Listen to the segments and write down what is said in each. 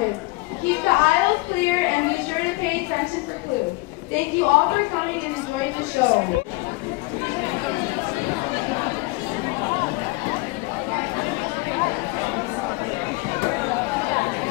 department. Keep the aisles clear and be sure to pay attention for clues. Thank you all for coming and enjoying the show.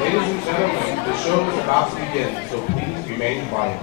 Ladies and gentlemen, the show is about to begin, so please remain quiet.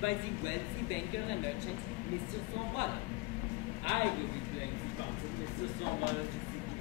By the wealthy banker and merchant, Mr. Sombrano. I will be playing the part of Mr. Sombrano this evening.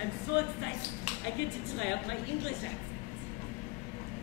I'm so excited, I get to try out my English accent.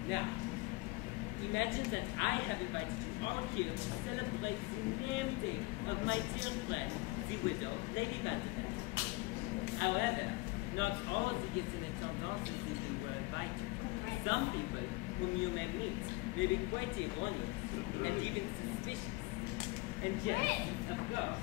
Now, imagine that I have invited you all here to celebrate the name day of my dear friend, the widow, Lady Vanderbilt. However, not all the guests in attendance this evening were invited. Some people whom you may meet may be quite erroneous and even suspicious. And yes, of course.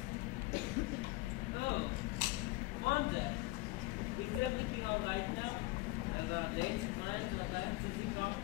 Oh, Wanda, is everything all right now? As our late friend arrived to the party?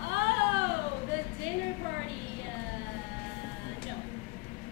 Oh, the dinner party. No.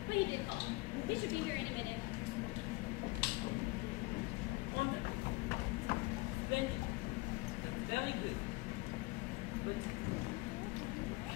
But he did call. He should be here in a minute. Wanda, splendid. That's very good. But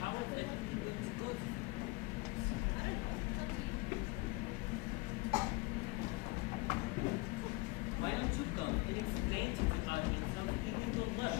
how is everything going to go? I don't know. It's up to you. Why don't you come and explain to the audience how the evening will work?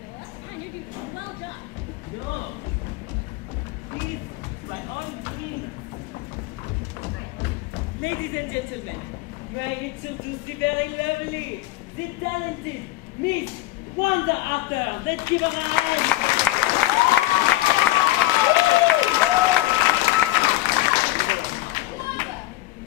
No, that's fine. You're doing a well job. No. Please, by all means. Ladies and gentlemen, may I introduce the very lovely, the talented Miss Wanda Arthur. Let's give her a hand.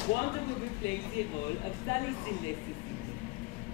Wanda will be playing the role of Sally Sinless this evening.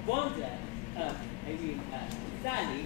Wanda, Sally,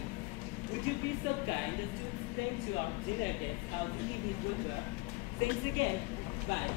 would you be so kind as to explain to our dinner guests how the evening would work? Thanks again. Bye.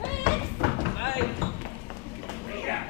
Fritz! Bye. Yeah.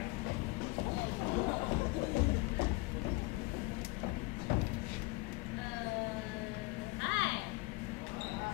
Hi.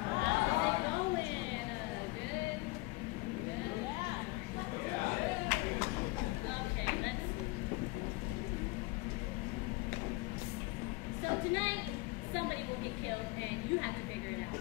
How's it going? Good? Good? Yeah. Okay, let's see. So tonight, somebody will get killed, and you have to figure it out.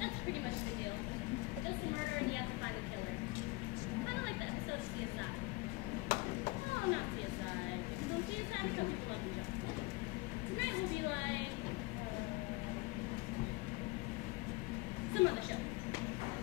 That's pretty much the deal. Just a murder, and you have to find the killer. Kind of like the episode of CSI. Oh, not CSI. Because on CSI, some people love the job. Tonight will be like some other show.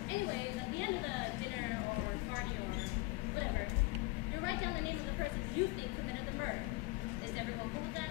Anyways, at the end of the dinner or party or whatever, you write down the name of the person you think committed the murder. Is everyone cool with that?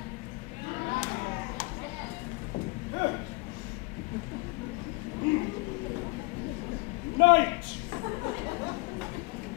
Night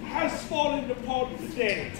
has fallen upon the dead.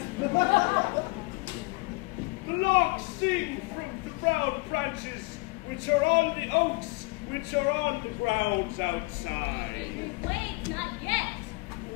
The larks sing from the brown branches which are on the oaks which are on the grounds outside. Wait, not yet.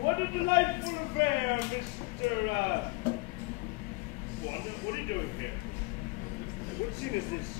What a delightful affair, Mr. Wanda. What are you doing here? What scene is this?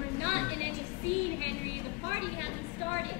We're not in any scene, Henry. The party hasn't started.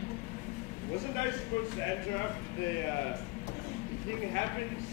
Wasn't I supposed to enter after the thing happens?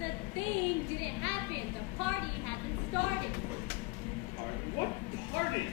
The thing didn't happen. The party hasn't started. Party? What party?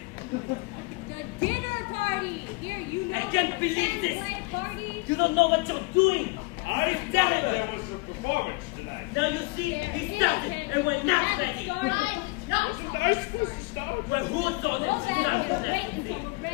The dinner party. Here, you know. I can't believe this. Party. You don't know what you're doing. I It's thought terrible. there was a performance tonight. Now you see, he started and we're not ready. Wasn't I supposed to start? Well, who told us to start with that?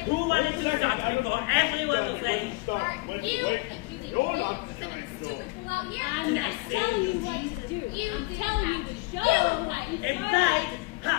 Who wanted to start before everyone was ready? When to wait. You're not the kind of door. I'm not telling you what to do. I'm telling you the show. In fact,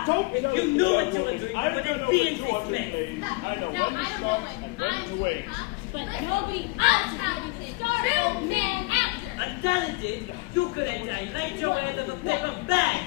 Don't if tell you me knew what what you were doing, I you don't know wouldn't be what in you are this doing, mess. ladies. I know when to start and when to wait. But nobody else has started. Two men after. Untalented, you could have done right your way out of a paper bag.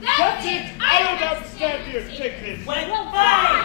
That's it! I don't have to stand here and take this. Well, fine!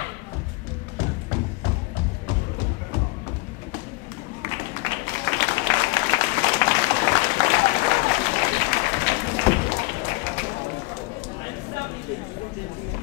I'm sorry, ladies and gentlemen.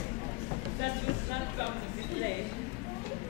That was not part of the play.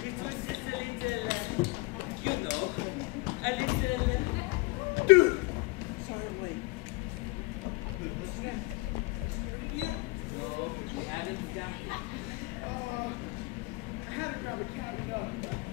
It was just a little, you know, a little... Dude! Sorry I'm late. No, we haven't got it. I had to grab a cab and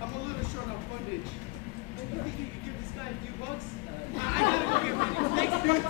I'm a little short on fundage. You think you could give this guy a few bucks? I gotta go get ready. Thanks, dude.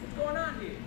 What's going on here?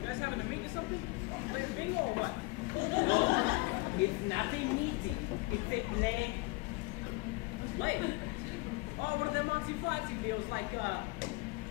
You guys having a meeting or something? Playing bingo or what? No, it's not a meeting. It's a play. Play? Oh, one of them Monty Foxy deals like,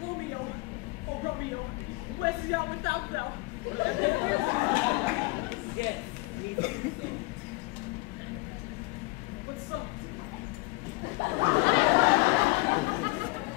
Romeo, oh Romeo, where's the out without thou? Yes, me too. What's up?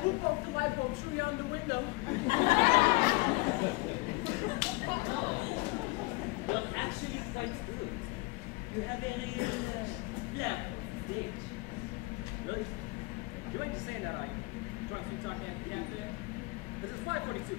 Who broke the light bulb tree on the window? You're actually quite good. You have a real flair for stage. Really? You ain't just saying that, are you? Drunk sweet talking at the after there? Because it's 5:42.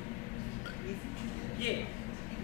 Yes,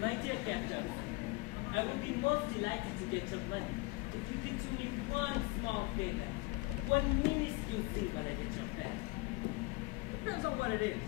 my dear Captain, I would be most delighted to get your money if you could do me one small favor. One minuscule thing while I get your fare. Depends on what it is.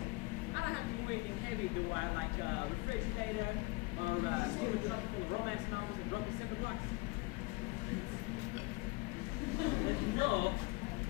I don't have to do anything heavy, do I? Like a refrigerator or steal a trunk full of romance novels and drunken cinder blocks.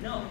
No.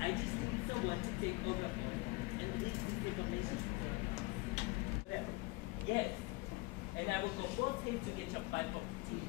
I just need someone to take over for it and release this information to them. Yes. And I will go both him to get your 5 cup of tea.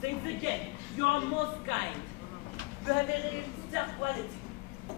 Thanks again. You're most kind. You have a real star quality.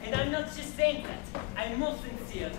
And I'm not just saying that. I'm most sincere.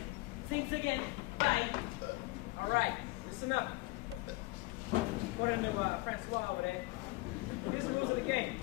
Thanks again. Bye. All right, listen up. According to Francois over there, here's the rules of the game.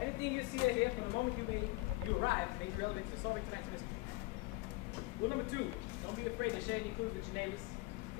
Anything you see or hear from the moment you arrive may be relevant to solving tonight's mystery. Rule number 2, don't be afraid to share any clues with your neighbors.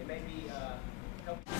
It may be helpful.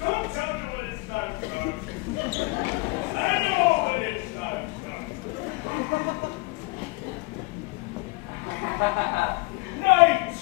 Don't tell me when it's time to start. I know when it's time to start. Night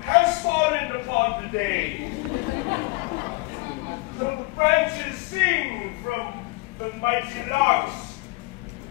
has fallen upon the day. The branches sing from the mighty larks,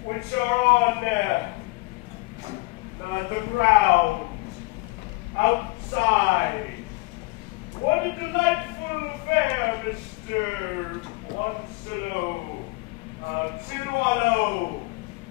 which are on the ground outside. What a delightful affair, Mr. Tiruano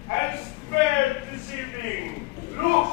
has fared this evening. Look!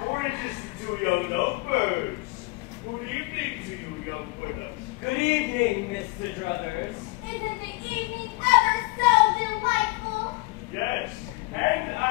For it is the 2 young lovebirds. Good evening to you, young widows. Good evening, Mr. Druthers. Isn't the evening ever so delightful? Yes, and I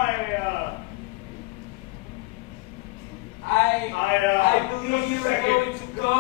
believe you are going to go.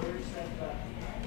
Where's that back?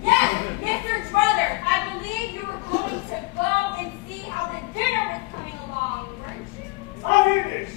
Yes, Mr. Druthers, I believe you were going to go and see how the dinner was coming along, weren't you? Oh, here it is.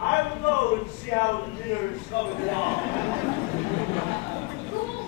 I will go and see how the dinner is coming along. Cool.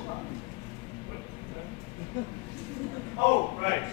Oh, right.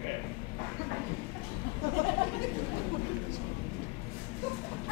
Okay.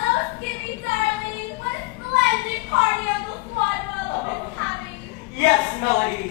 Oh, Skippy, darling, what a splendid party Uncle Swanwillow is having. Yes, Melody.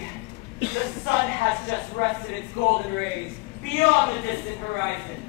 The sun has just rested its golden rays beyond the distant horizon.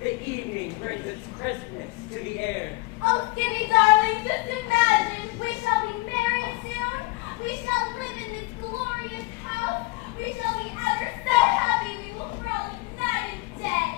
The evening brings its crispness to the air. Oh, Skippy, darling, just imagine. We shall be married soon. We shall live in this glorious house. We shall be ever so happy. We will frolic night and day.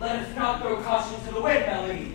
Let us not throw caution to the wind, Melody.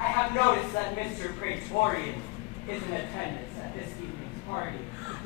I have noticed that Mr. Praetorian is in attendance at this evening's party.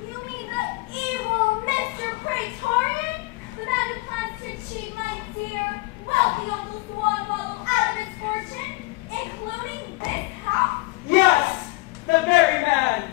You mean the evil Mr. Praetorian? The man who plans to cheat my dear, wealthy Uncle Swanwillow out of his fortune, including this house? Yes! The very man!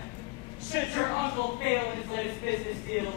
Should your uncle fail in his latest business deal,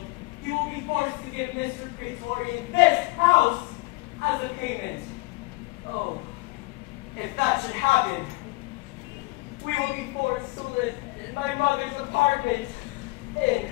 you will be forced to give Mr. Praetorian this house as a payment. Oh, if that should happen, we will be forced to live in my mother's apartment in,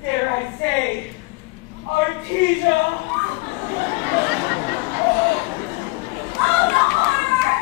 dare I say, Artesia. Oh, the horror!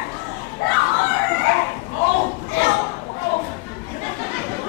The horror! Oh!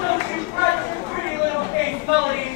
Don't you fret your pretty little face, Melody.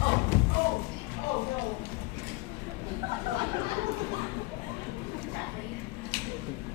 Oh no.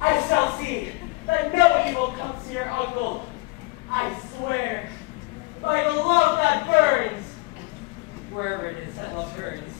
I shall see that no evil comes to your uncle. I swear, by the love that burns, wherever it is that love burns,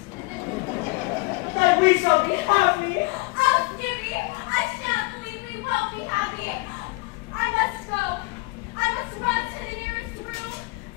that we shall be happy. Oh, Skippy, I shan't believe we won't be happy. I must go. I must run to the nearest room,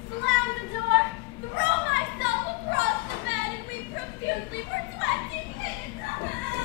slam the door, throw myself across the bed, and weep profusely for 20 minutes.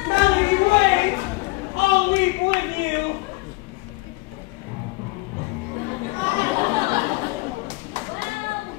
Melody, wait! I'll weep with you.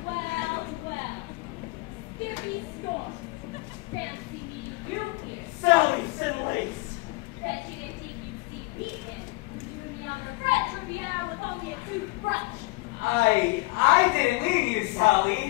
Well. Skippy Storm. Fancy meeting you here. Sally Sinlace. Bet you didn't think you'd see me in. You and me on the French Riviera with only a toothbrush. I didn't leave you, Sally.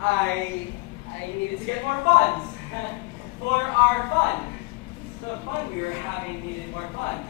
I needed to get more funds. For our fun. The fun we were having needed more funds.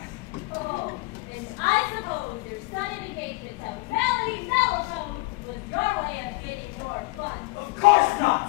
Oh, and I suppose your sudden engagement to Melody Mellotone was your way of getting more fun. Of course not!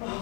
Oh,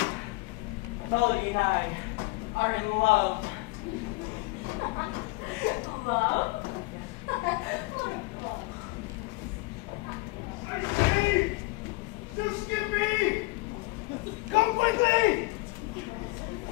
Melody and I are in love. Love? What a love. I see! Just Skippy! Come quickly!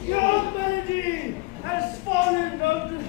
Young Melody has fallen under...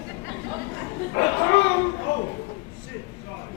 Oh, shit, sorry.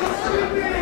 Just Skippy!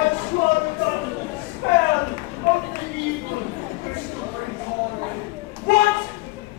has slaughtered under the spell of the evil Mr. Praetorian. What?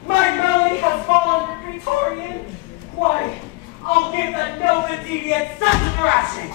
My melody has fallen for Praetorian? Why, I'll give the Nova Deviant such a thrashing!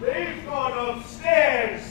They've gone upstairs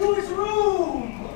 to his room.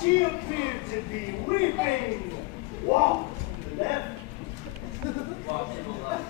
She appeared to be weeping. Walk to the left. Walk to the left.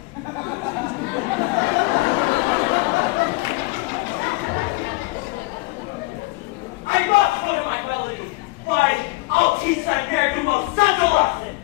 I must go to my melody. Why, I'll teach that ne'er-do-well such a lesson.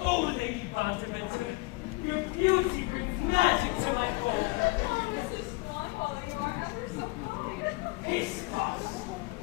Oh, Lady Bonaventure, your beauty brings magic to my home. Oh, Mrs. Swanhollow, you are ever so kind. Peace, boss.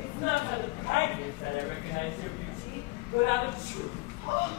It's not out of kindness that I recognize your beauty, but out of truth. How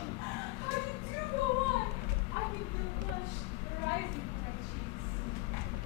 you do go on. I can feel the blush rising from my cheeks.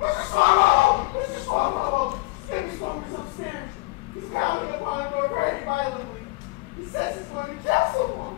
Mr. Swanhollow! Mr. Swanhollow! Skimmy Swammer's upstairs. He's pounding upon the door very violently. He says he's going to kill someone.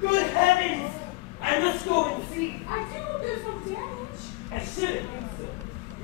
Good heavens! I must go and see. I do hope there's no damage. I shouldn't think so.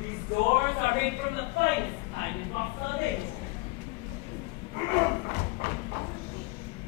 These doors are made from the finest kind in Boston Days.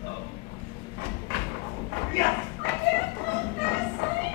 Oh. Yes! I can't move this thing.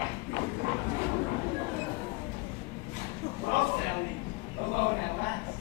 Well, Stanley, alone at last.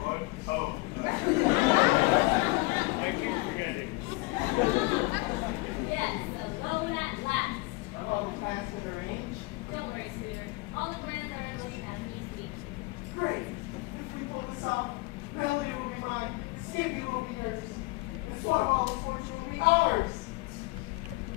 What? Oh. I keep forgetting. Yes, alone at last. Are all the plans been arranged? Don't worry, sweetheart. All the plans are in motion as we speak. Great. If we pull this off, Melody will be mine, Skippy will be yours, and Swanhollow's fortune will be ours.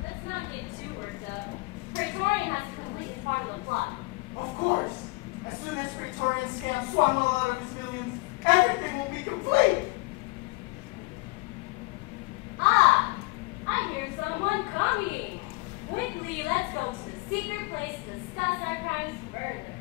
Let's not get too worked up. Praetorian has to complete his part of the plot. Of course. As soon as Praetorian scams Swanhollow out of his millions, everything will be complete. Ah! I hear someone coming. Quickly, let's go to the secret place to discuss our crimes further.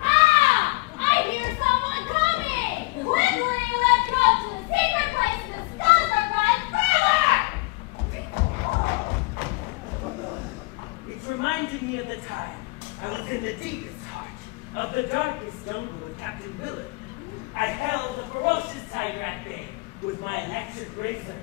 Ah! I hear someone coming! Quickly, let's go to the secret place to discuss our crimes further! It reminded me of the time I was in the deepest heart of the darkest jungle with Captain Willard. I held a ferocious tiger at bay with my electric razor.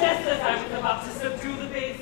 Just as I was about to subdue the beast,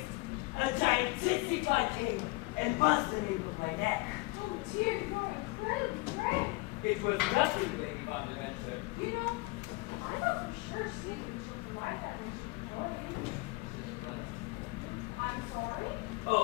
a giant tsetse fly came and buzzed the nape of my neck. Oh dear, you're incredibly brave. It was nothing, Lady Bonaventure. You know, I thought for sure Steve would took the life that was recording. I'm sorry? Oh,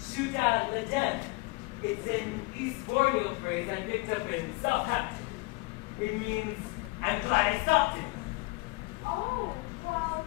Shuta Ledem. It's an East Borneo phrase I picked up in Southampton. It means, I'm glad I stopped it. Oh, well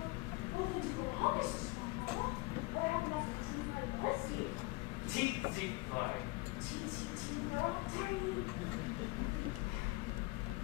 then you go home, Mrs. Swanhollow. What happened after the team had Leslie? Tsetse fly. They're all tiny.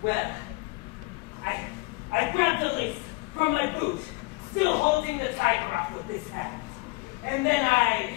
Well, I grabbed the lace from my boot, still holding the tiger off with this hand. And then I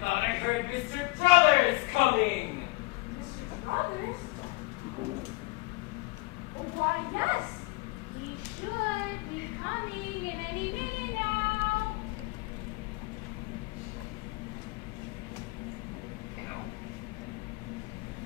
thought I heard Mr. Brothers coming. Mr. Brothers? Oh, why, yes. He should be coming in any minute now.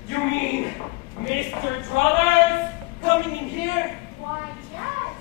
You mean Mr. Brothers coming in here? Why, yes.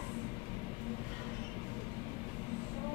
So,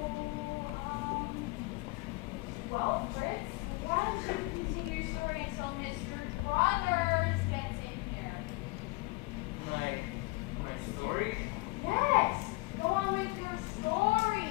well, Fritz, why don't you continue your story until Mr. Brothers gets in here? My story? Yes, go on with your story.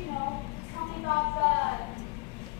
You know, tell me about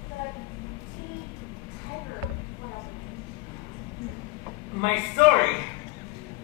the teeny tiger, whatever. My story?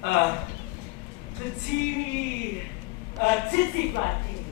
The teeny, tsetse fly king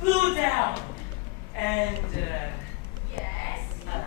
flew down and, Yes, down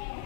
and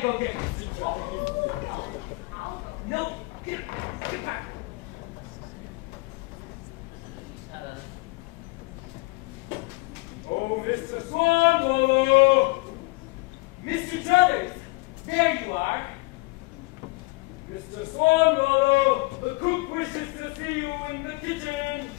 gotta go get Mr. Druthers. No, get back. Oh, Mr. Swanwallow! Mr. Druthers, there you are. Mr. Swanwallow, the cook wishes to see you in the kitchen.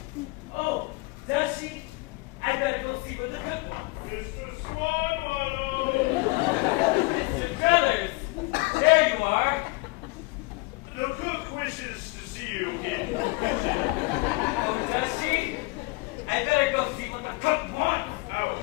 Oh, does she? I better go see what the cook wants. Mr. Swanwallow! Mr. Druthers, there you are. The cook wishes to see you in the kitchen. Oh, does she? I better go see what the cook wants. Out.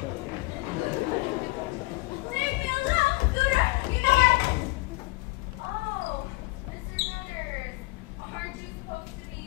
Leave me alone, Scooter! You know what? Oh, Mr. Druthers, aren't you supposed to be...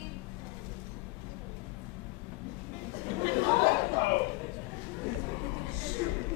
Oh.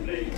Late.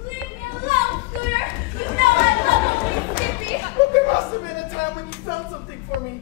Leave me alone, Scooter! You know I love a wee Skippy! Well, there must have been a time when you felt something for me.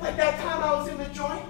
Like that time I was in the joint.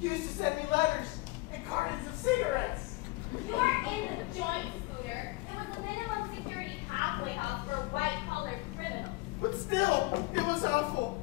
You used to send me letters and cartons of cigarettes. You weren't in the joint, Scooter. It was a minimum security halfway house for white-collar criminals. But still, it was awful.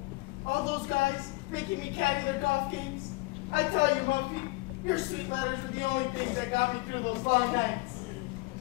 All those guys making me caddy their golf games. I tell you, Muffy, your sweet letters were the only things that got me through those long nights.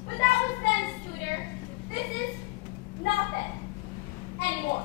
But that was then, Scooter. This is not then. Anymore.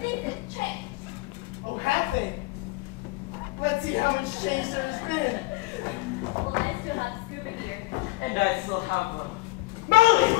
Things have changed. Oh, have they? Let's see how much change there has been. Well, I still have Scuba here. And I still have Molly!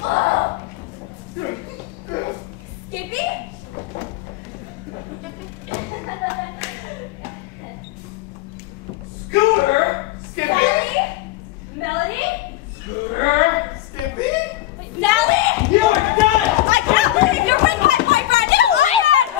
Oh! Skippy? Scooter! Skippy! Sally? Melody? Scooter! Skippy? Nally? You are done! I can't believe you're with my boyfriend!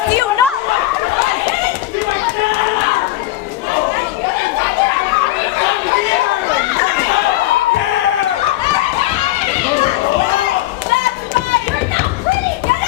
Do you not want to You are done! That's right! You're not pretty! Get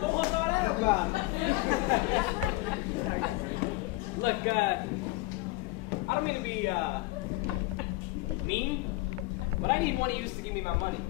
What's all that about? Look, I don't mean to be, mean, but I need one of you to give me my money.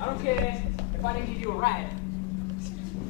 I don't care if I didn't give you a ride.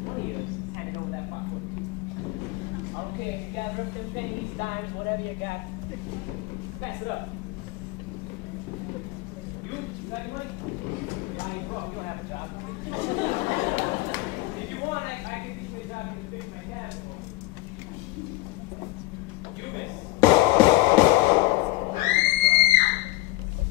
One of you is handing over that pot. I don't care if you gather up them pennies, dimes, whatever you got. Pass it up. You got your money? Yeah, I ain't broke. You don't have a job. If you want, I can teach you a job to fix my gas. You miss.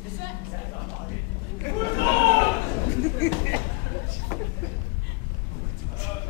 Is that? That's not about it.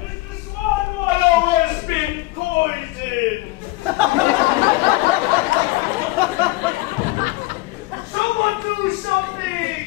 Mr. Swanwallow has been poisoned! Someone do something!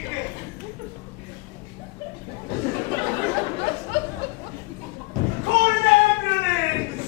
Call an ambulance!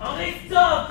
Only stop!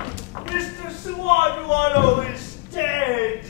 Mr. Swanwallow is dead!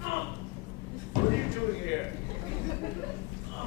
Stop! What are you doing here?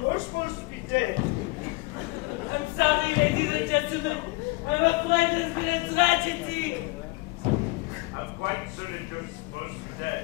You're supposed to be dead. I'm sorry, ladies and gentlemen. I'm afraid there's been a tragedy. I'm quite certain you're supposed to be dead.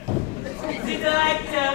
The director,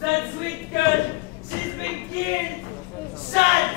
that sweet girl, she's been killed. Shot!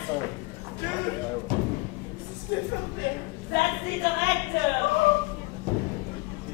Stiff out there. That's the director.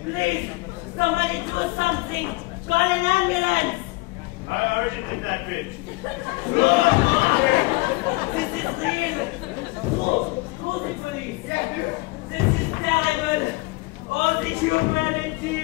Please, somebody do something. Call an ambulance. I already did that bit. This is real. Call the police. This is terrible. All the humanity.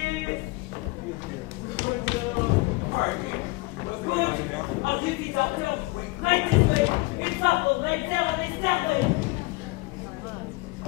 Good. I'll give you doctor. Right this way. It's awful. Right there on this stairway.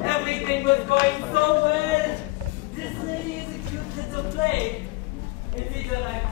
Everything was going so well. This lady is a cute little play. It's either like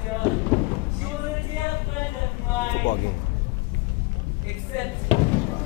she was a dear friend of mine. Except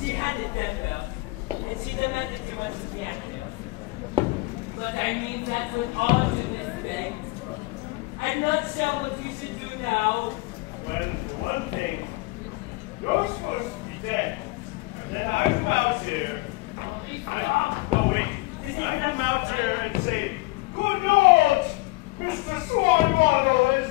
she had a temper, and she demanded too much to be active. But I mean that with all due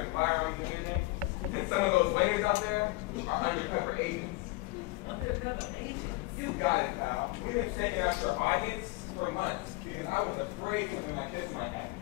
and firearms and everything. And some of those waiters out there are undercover agents. Undercover agents? You got it, pal. We've been taking out your audience for months because I was afraid something like this might happen.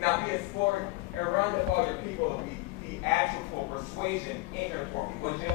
Now be a sport and round up all your people with the actual persuasion in your for me, would you?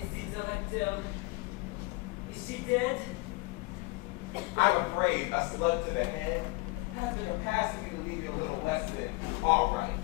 Is the director... Is she dead? I'm afraid a slug to the head has the capacity to leave you a little less than all right.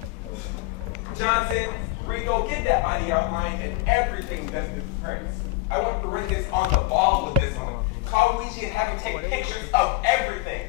Johnson, Rigo, get that body outlined and everything that's the prints. I want forensics on the ball with this one. Call Luigi and have him take pictures of everything.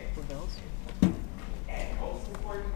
And most important,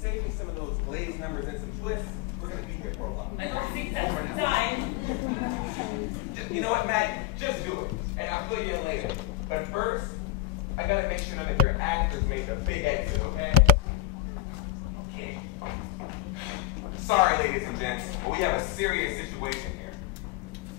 save me some of those glazed numbers and some twists. We're going to be here for a while. I don't think that's the time. You know what, Matt? Just do it. And I'll fill you in later. But first, I gotta make sure none of your actors make a big exit, okay? Okay. Sorry, ladies and gents, but we have a serious situation here.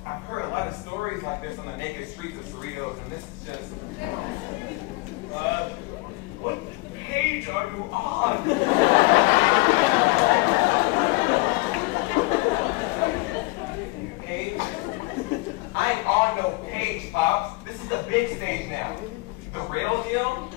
I've heard a lot of stories like this on the naked streets of Cerritos, and this is just... What page are you on? Page? I ain't on no page, Pops. This is the big stage now. The real deal,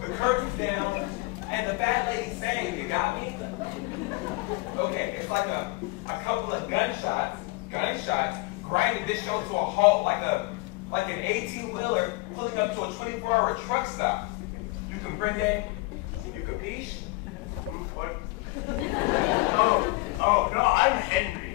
the curtain's down, and the fat lady saying, you got me? Okay, it's like a couple of gunshots, grinding this show to a halt like an 18-wheeler pulling up to a 24-hour truck stop. You comprende? You capiche? What? Oh, no, I'm Henry.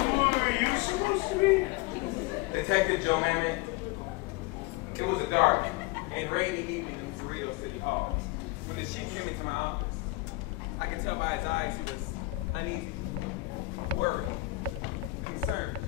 Who are you supposed to be? Detective Joe Mamet. It was a dark and rainy evening in Cerritos City Hall. When the chief came into my office, I could tell by his eyes he was uneasy, worried, concerned.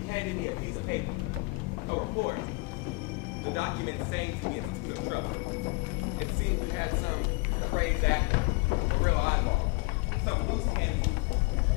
He handed me a piece of paper, a report, the document saying to me it's in trouble. It seemed we had some crazed actor, a real oddball, some loose candy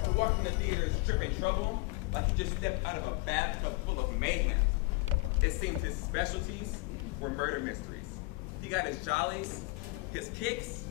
who walked in the theater stripping trouble like he just stepped out of a bathtub full of mayhem. It seemed his specialties were murder mysteries. He got his jollies, his kicks,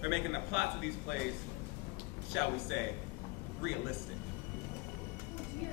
for making the plots of these plays, shall we say, realistic. Oh dear.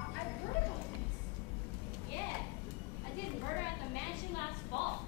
I've heard about this. Yeah, I did Murder at the Mansion last fall.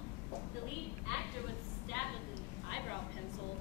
The lead actor was stabbed with an eyebrow pencil.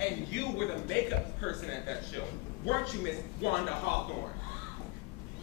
And you were the makeup person at that show, weren't you, Miss Wanda Hawthorne?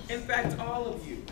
In fact, all of you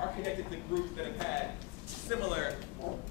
are connected to groups that have had similar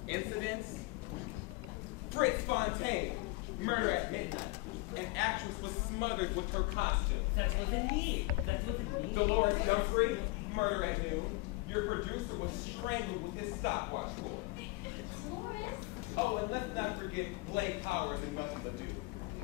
incidents. Fritz Fontaine, Murder at Midnight. An actress was smothered with her costume. That wasn't me. That wasn't me. Dolores Dumfries, Murder at Noon. Your producer was strangled with his stopwatch cord. Dolores? Oh, and let's not forget Blake Powers in Nothing But Do.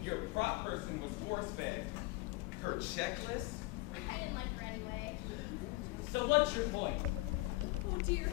Your prop person was force-fed. Her checklist? I didn't like her anyway. So what's your point? Oh dear.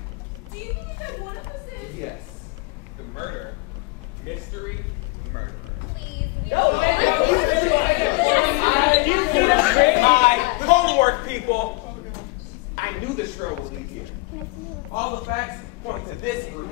Do you mean that one of us is? Yes. The murder. Mystery murderer. Please. My homework, people. I knew the show would lead here. All the facts point to this group,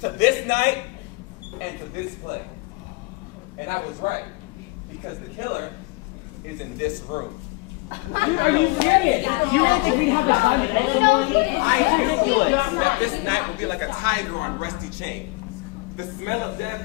to this night, and to this play. And I was right, because the killer is in this room. Dude, are you serious? You really think we'd have the time to kill someone? I knew that this night would be like a tiger on rusty chain. The smell of death,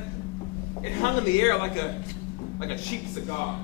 it hung in the air like a cheap cigar.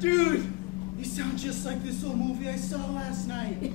Dude, you sound just like this old movie I saw last night.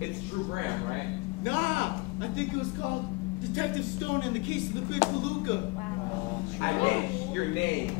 It's Drew Graham, right? Nah, I think it was called Detective Stone and the Case of the Big Palooka. Wow. I mean, your name.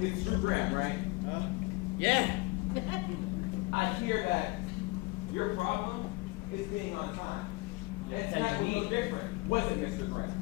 It's Drew Graham, right? Yeah. I hear that your problem is being on time. It's not a little different, was it, Mr. Graham?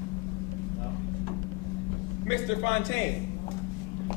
Mr. Fontaine,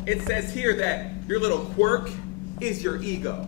it says here that your little quirk is your ego.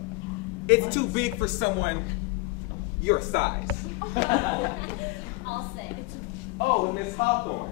It's too big for someone your size. I'll say. Oh, and Miss Hawthorne,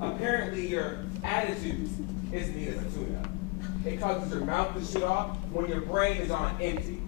apparently your attitude is neat as a tuna. It causes your mouth to shoot off when your brain is on empty.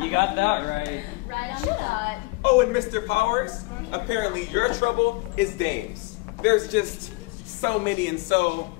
You got that right. Right on the dot. Oh, and Mr. Powers, apparently your trouble is dames. There's just so many and so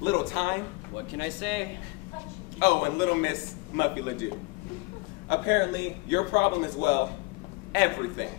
little time. What can I say? Oh, and little Miss Muffy Ledoux. Apparently, your problem is, well, everything.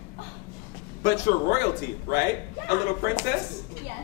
But you're royalty, right? A little princess? Yes.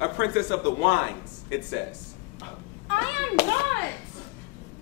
A princess of the wines, it says. I am not.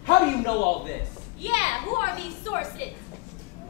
How do you know all this? Yeah, who are these sources?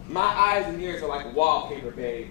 My eyes and ears are like wallpaper, babe.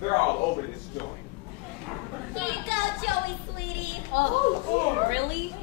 They're all over this joint. Here you go, Joey, sweetie. Oh, really?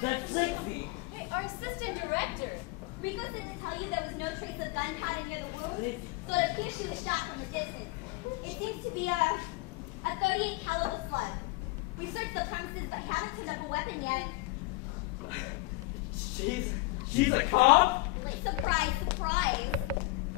That's sexy. Hey, our assistant director. Rico said to tell you there was no trace of gunpowder near the wound, so it appears she was shot from a distance. It seems to be a 38 caliber slug. We searched the premises but haven't turned up a weapon yet. She's a cop? Like, surprise, surprise.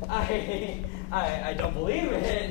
I don't believe it.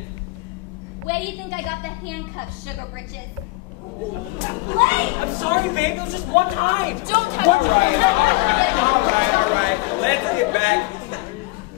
Where do you think I got the handcuffs, sugar britches? Wait! I'm sorry, babe. It was just one time. Don't touch All right. Let's get back.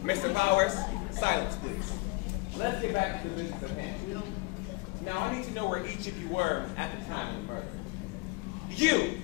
Mr. Powers, silence, please. Let's get back to the business at hand. Now, I need to know where each of you were at the time of the murder. You!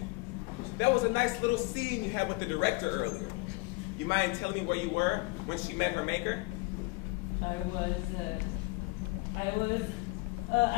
That was a nice little scene you had with the director earlier. You mind telling me where you were when she met her maker? I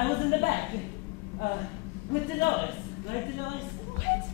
was in the back, with Dolores. Right, Dolores? What?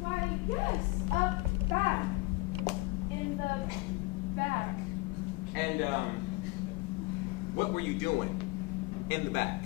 Why, yes. Back. In the back. And, what were you doing in the back?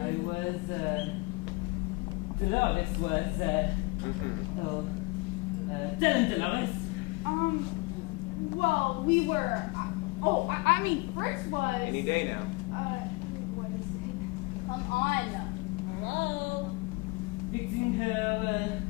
I was, Dolores was, telling Dolores. Well, we were, Fritz was. Any day now. What is it? Come on. Hello? Fixing her,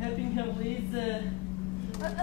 helping her with,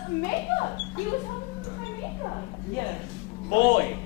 Makeup. He was helping me with my makeup. yeah. Boy,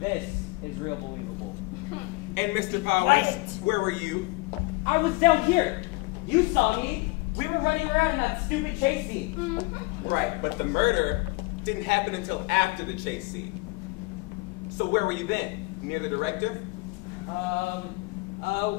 this is real believable. And Mr. Powers, Quiet. where were you? I was down here. You saw me. We were running around in that stupid chase scene. Right, but the murder didn't happen until after the chase scene. So where were you then? Near the director?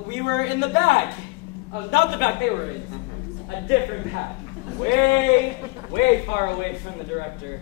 We were in the back. Not the back they were in. A different back. Way, way far away from the director.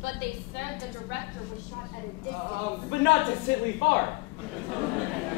But they said the director was shot at a distance. But not distantly far.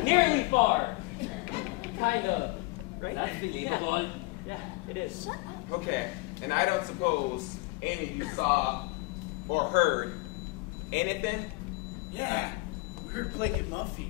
Nearly far. Kind of. Right? That's believable. Yeah, it is. Shut up. Okay, and I don't suppose any of you saw or heard anything? Yeah, we heard Blake and Muffy.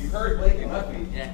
You heard Blake and Muffy? Yeah.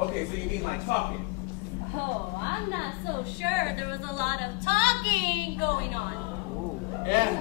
Okay, so you mean like talking? Oh, I'm not so sure. There was a lot of talking going on. Yeah,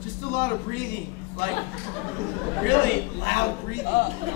just a lot of breathing. Like, really loud breathing. Of course.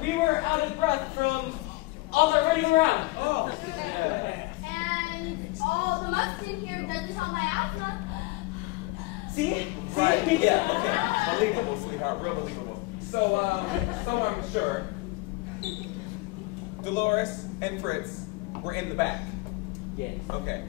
We were out of breath from all that running around. Oh. And all the must in here doesn't help my asthma. See? Right, yeah, okay. Believable, sweetheart, real believable. So I'm sure Dolores and Fritz were in the back. Yes. Okay.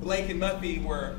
Blake and Muffy were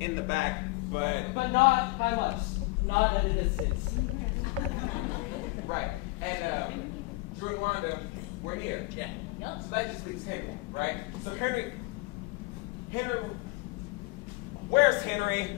in the back, but not by much. Not at a distance. right. And Drew and Wanda were near. Yeah. Yup. So that just leaves Henry, right? So Henry, where's Henry?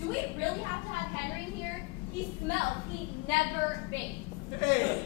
Do we really have to have Henry in here? He smells. He never bathes. Hey.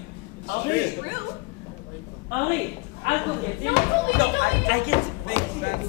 Ali, True. Ali, I'll go get him. No, please, No, don't I leave. get to think that's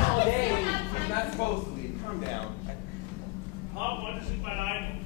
all day. He's not supposed to leave. Calm down. What is it, my line?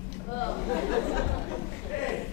Hey.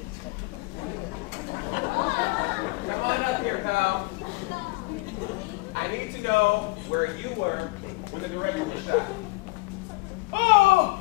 Come on up here, pal. I need to know where you were when the director was shot. Oh!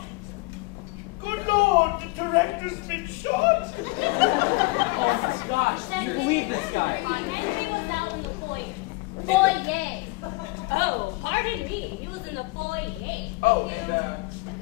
Good Lord, the director's been shot! Oh my gosh, do you believe this guy? Henry was out in the foyer. Foyer. Oh, pardon me. He was in the foyer. Oh, and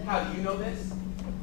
how do you know this?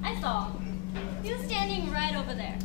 I saw him. He was standing right over there.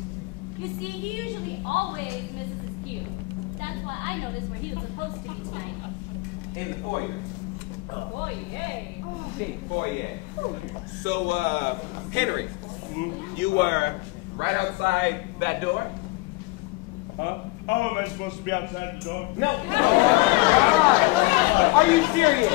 You see, he usually always misses his cue. That's why I noticed where he was supposed to be tonight. In the foyer. Foyer. So, Henry, you were right outside that door? Huh? How am I supposed to be outside the door? No. Are you serious?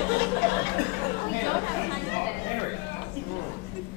Henry,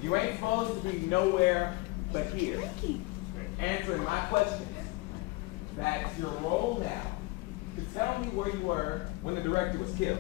you ain't supposed to be nowhere but here. Answering my questions. That's your role now. To tell me where you were when the director was killed.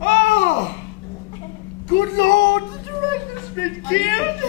Oh! Good Lord, the director's been killed!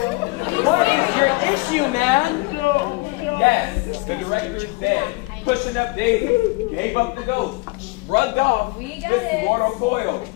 What is your issue, man? No. Yes, the director is dead. Pushing up David, gave up the ghost, shrugged off this mortal coil,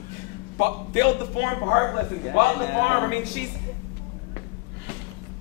filled the form for Heartless and bought the farm. I mean, she's...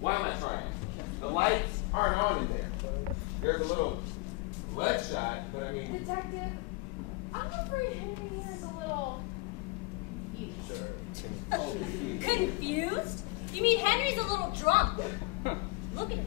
Why am I trying? The lights aren't on in there. There's a little bloodshot, but I mean... Detective, I'm afraid Henry here is a little... Confused? You mean Henry's a little drunk? Look at him.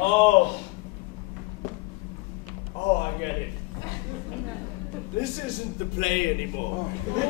Oh, I get it. This isn't the play anymore. What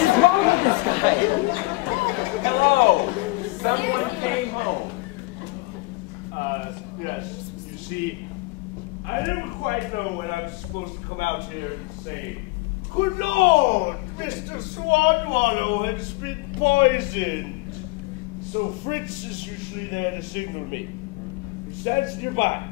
is wrong with this guy? Hello! Someone came home. Yes, you see, I never quite know when I'm supposed to come out here and say, "Good Lord, Mr. Swanwallow has been poisoned." So Fritz is usually there to signal me. He stands nearby,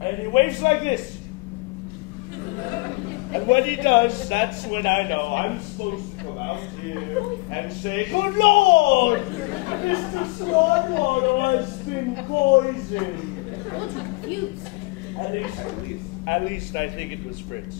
and he waves like this. And when he does, that's when I know I'm supposed to come out here and say, "Good Lord, Mr. Swanwallow has been poisoned." Confused. At least I think it was Fritz.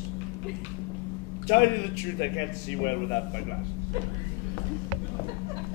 Tell you the truth, I can't see well without my glasses.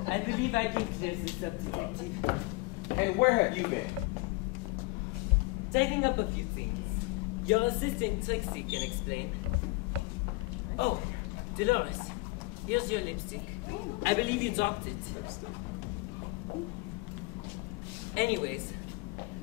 I believe I can clear this up, detective. And where have you been? Tidying up a few things. Your assistant Trixie can explain. Oh, Dolores, here's your lipstick. I believe you dropped it. Anyways,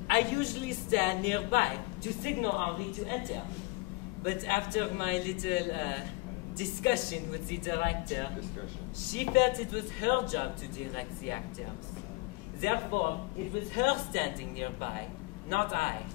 I usually stand nearby to signal Henri to enter. But after my little discussion with the director, she felt it was her job to direct the actors. Therefore, it was her standing nearby, not I.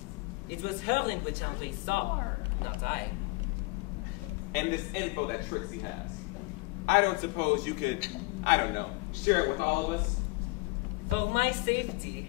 It was her in which Henri saw, not I. And this info that Trixie has. I don't suppose you could, I don't know, share it with all of us? For my safety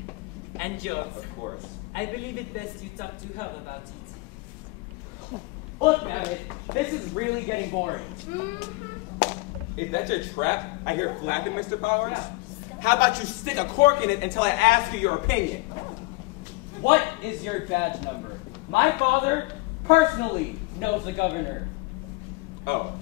and yours, Of course. I believe it best you talk to her about it. Look, Babbitt, this is really getting boring. Is that your trap I hear flapping, Mr. Powers? How about you stick a cork in it until I ask you your opinion? What is your badge number? My father personally knows the governor. Oh,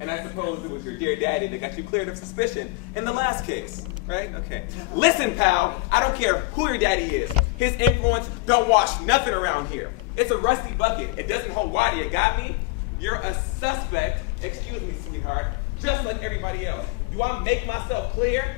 and I suppose it was your dear daddy that got you cleared of suspicion in the last case, right? Okay. Listen, pal, I don't care who your daddy is. His influence don't wash nothing around here. It's a rusty bucket. It doesn't hold water. You got me? You're a suspect, excuse me, sweetheart, just like everybody else. Do I make myself clear?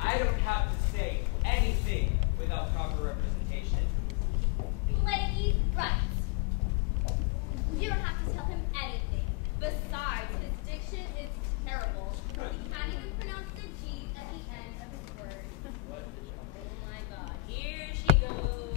I don't have to say anything without proper representation. Blakey's right. You don't have to tell him anything. Besides, his diction is terrible. He can't even pronounce the G at the end of his word. Oh my God, here she goes.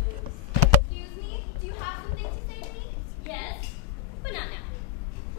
Excuse me, do you have something to say to me? Yes, but not now.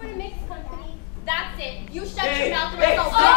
We're a mixed company. That's it. You shut Hey, your mouth and hey, go. stop.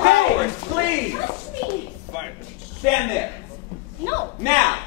Powers, please. Fine. Stand there. No. Now.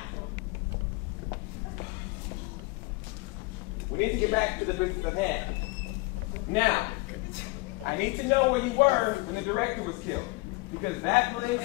We need to get back to the business at hand. Now, I need to know where you were when the director was killed, because that place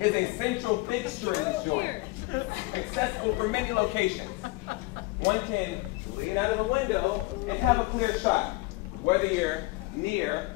is a central fixture in this joint, accessible from many locations. One can lean out of the window and have a clear shot, whether you're near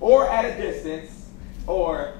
or at a distance or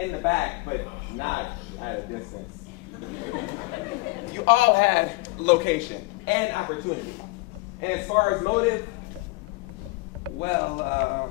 in the back, but not at a distance. You all had location and opportunity. And as far as motive, well,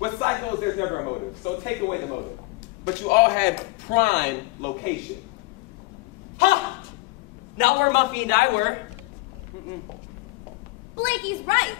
with psychos, there's never a motive, so take away the motive. But you all had prime location. Ha! Not where Muffy and I were. Blakey's right.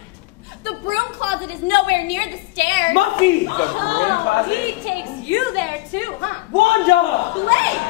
The broom closet is nowhere near the stairs. Muffy! The broom closet? He takes you there too, huh? Wanda! Blake!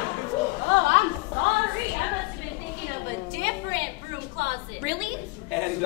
Oh, I'm sorry. I must have been thinking of a different broom closet. Really? And,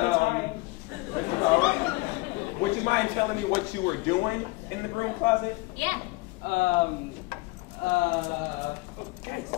would you mind telling me what you were doing in the broom closet? Yeah. Guys.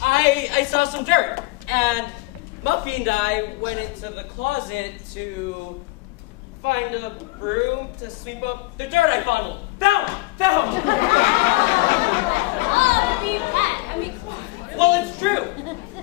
I saw some dirt, and Muffy and I went into the closet to find a broom to sweep up the dirt I fondled. Found! Oh, be bad. I mean, Well, it's true.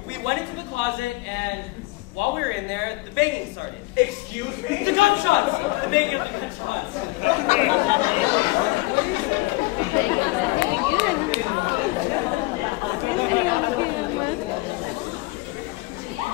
We went into the closet, and while we were in there, the banging started. Excuse me? The gunshots! The banging of the gunshots.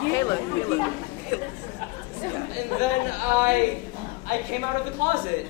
Caleb. And then I came out of the closet.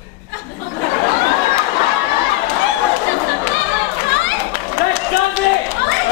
That's something!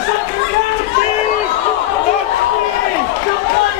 Something down, please!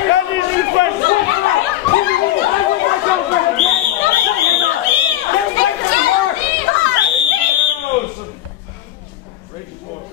That is the question!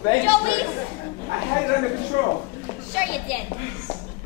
Thanks, Joey? Chris. I had it under control. Sure you did.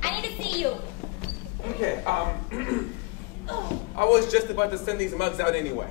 I need to see you. Okay, I was just about to send these mugs out anyway.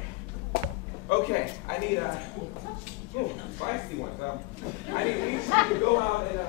Okay, I need, spicy ones. I need each of you to go out and,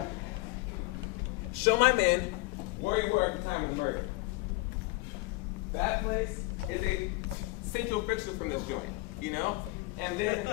show my men where you were at the time of the murder. That place is a central fixture from this joint, you know? And then,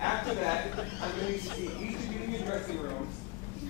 after that, I'm going to see each of you in your dressing rooms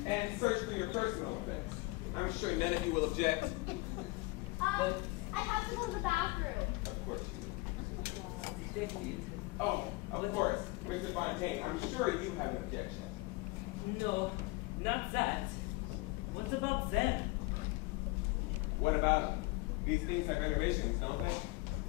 and search for your personal effects. I'm sure none of you will object. I have to go to the bathroom. Of course you do. Oh, of course. Mr. Fontaine, I'm sure you have an objection. No, not that. What about them? What about them? These things have intermissions, don't they?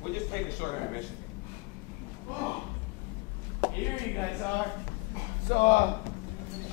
We'll just take a short intermission. Oh, here you guys are. So,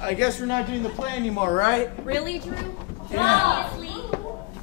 I guess we're not doing the play anymore, right? Really, Drew? Yeah. Obviously.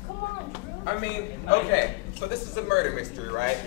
Come on, Drew. I mean, okay, so this is a murder mystery, right?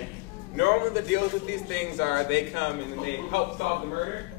Normally the deals with these things are they come and they help solve the murder.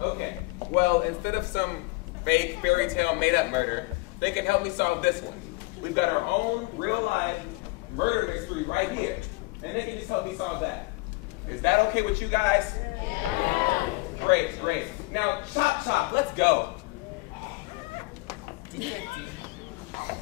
Okay, well, instead of some fake fairy tale made up murder, they can help me solve this one. We've got our own real life murder mystery right here, and they can just help me solve that. Is that okay with you guys? Yeah. Great, great. Now, chop, let's go. Detective,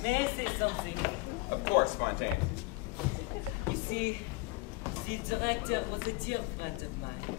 may I say something? Of course, Fontaine. You see, the director was a dear friend of mine,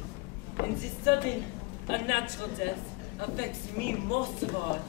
and this sudden, unnatural death affects me most of all.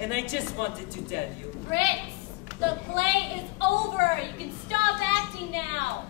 And I just wanted to tell you. Fritz, the play is over. You can stop acting now.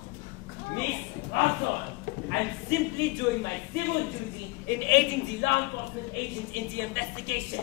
Miss Hawthorne, I'm simply doing my civil duty in aiding the law enforcement agents in the investigation.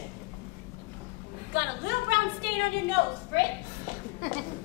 You've got a little brown stain on your nose, Fritz.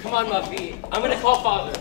Come on, Muffy. I'm gonna call Father.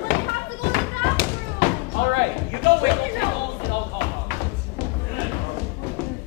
But I have to go to the bathroom. All right, you go wiggle tables and I'll call Father.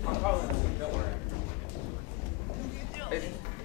I'll call him soon, don't worry.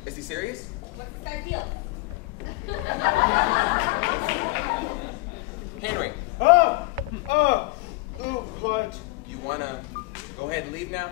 Is he serious? What's this guy's deal? Henry, What? you wanna go ahead and leave now?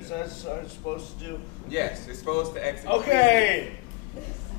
Is that what I'm supposed to do? Yes, you're supposed to exit. Okay.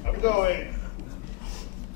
I'm going.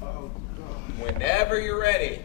Oh, God. Whenever you're ready.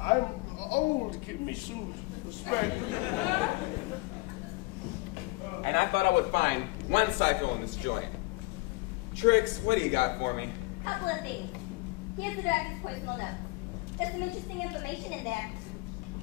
I'm old. Give me some respect. And I thought I would find one psycho in this joint. Trix, what do you got for me? Couple of things. Here's the director's personal notes. There's some interesting information in there.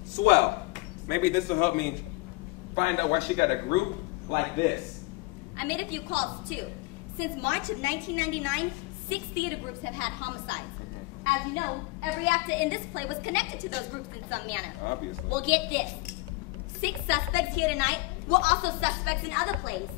Swell. Maybe this will help me find out why she got a group like this. I made a few calls too. Since March of 1999, 6 theater groups have had homicides. As you know, every actor in this play was connected to those groups in some manner. Obviously. Well, get this. 6 suspects here tonight were also suspects in other plays.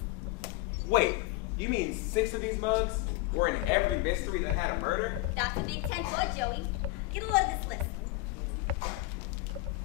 Wait, you mean 6 of these mugs were in every mystery that had a murder? That's a big 10 for Joey. Get a load of this list.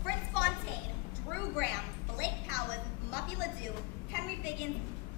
Fritz Fontaine, Drew Graham, Blake Powers, Muffy LeDoux, Henry Figgins,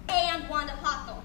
and Wanda Hawthorne.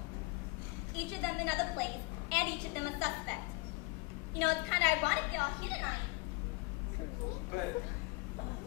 it's kind of ironic y'all here tonight.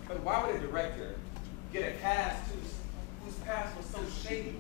But why would a director get a cast whose past was so shady,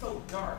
so dark,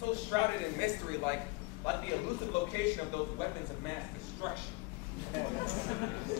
so shrouded in mystery, like the elusive location of those weapons of mass destruction?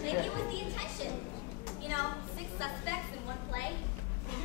Maybe it was the intention. You know, 6 suspects in one play.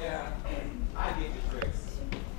Yeah, I get the tricks.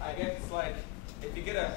I guess it's like if you get a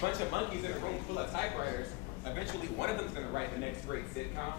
bunch of monkeys in a room full of typewriters, eventually one of them's gonna write the next great sitcom.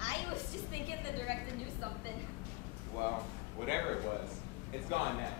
I was just thinking the director knew something. Well, whatever it was, it's gone now.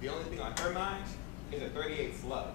The only thing on her mind is a .38 slug.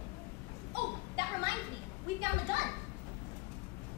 Oh, that reminds me. We found the gun.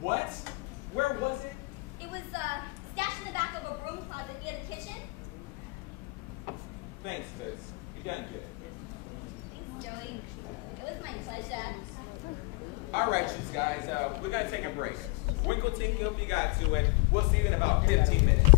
What? Where was it? It was stashed in the back of a broom closet near the kitchen. Thanks, Fitz. You done good. Thanks, Joey. It was my pleasure. All right, you guys, we're gonna take a break. Winkle tinkle if you got to, and we'll see you in about 15 minutes.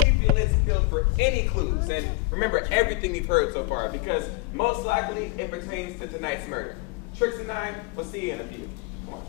Keep your lids peeled for any clues, and remember everything you've heard so far, because most likely it pertains to tonight's murder. Tricks and I, we'll see you in a few. Come on.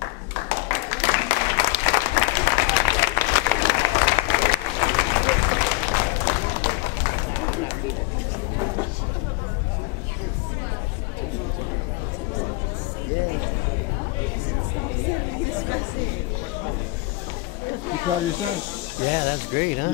You proud of your son? Yeah, that's great, huh?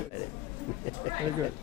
Very good.